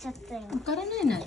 ちゃったよ。わからないな。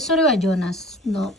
それはジョナスの。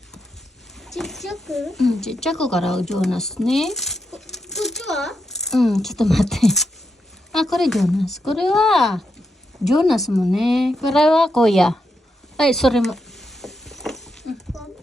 ちっちゃく？うん、ちっちゃくからジョナスね。こっちは？うん、ちょっと待って。あ、これジョナス。これは、ジョナスもね。これはこうや。はい、それも。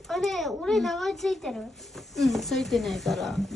あれ、俺名前ついてる？うん、ついてないから。なんで？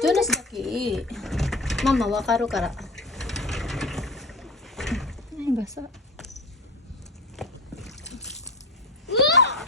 ジョナスだけいい。ママわかるから。何バサ。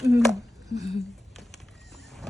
うん。じ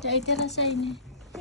ゃあ、いってらっしゃいね。は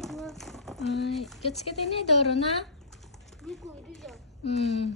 い。気をつけてね、道路な。猫いるじゃん。Hmm.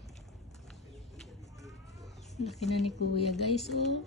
Laki na ni Kuya guys, oh.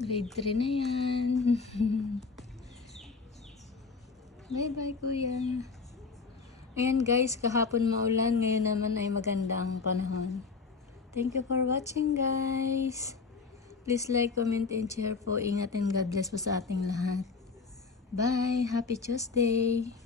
Grade 3 na yan. Bye-bye, Kuya. Ayan guys, kahapon maulan. Ngayon naman ay magandang panahon. Thank you for watching, guys. Please like, comment, and share po. Ingat and God bless po sa ating lahat. Bye! Happy Tuesday!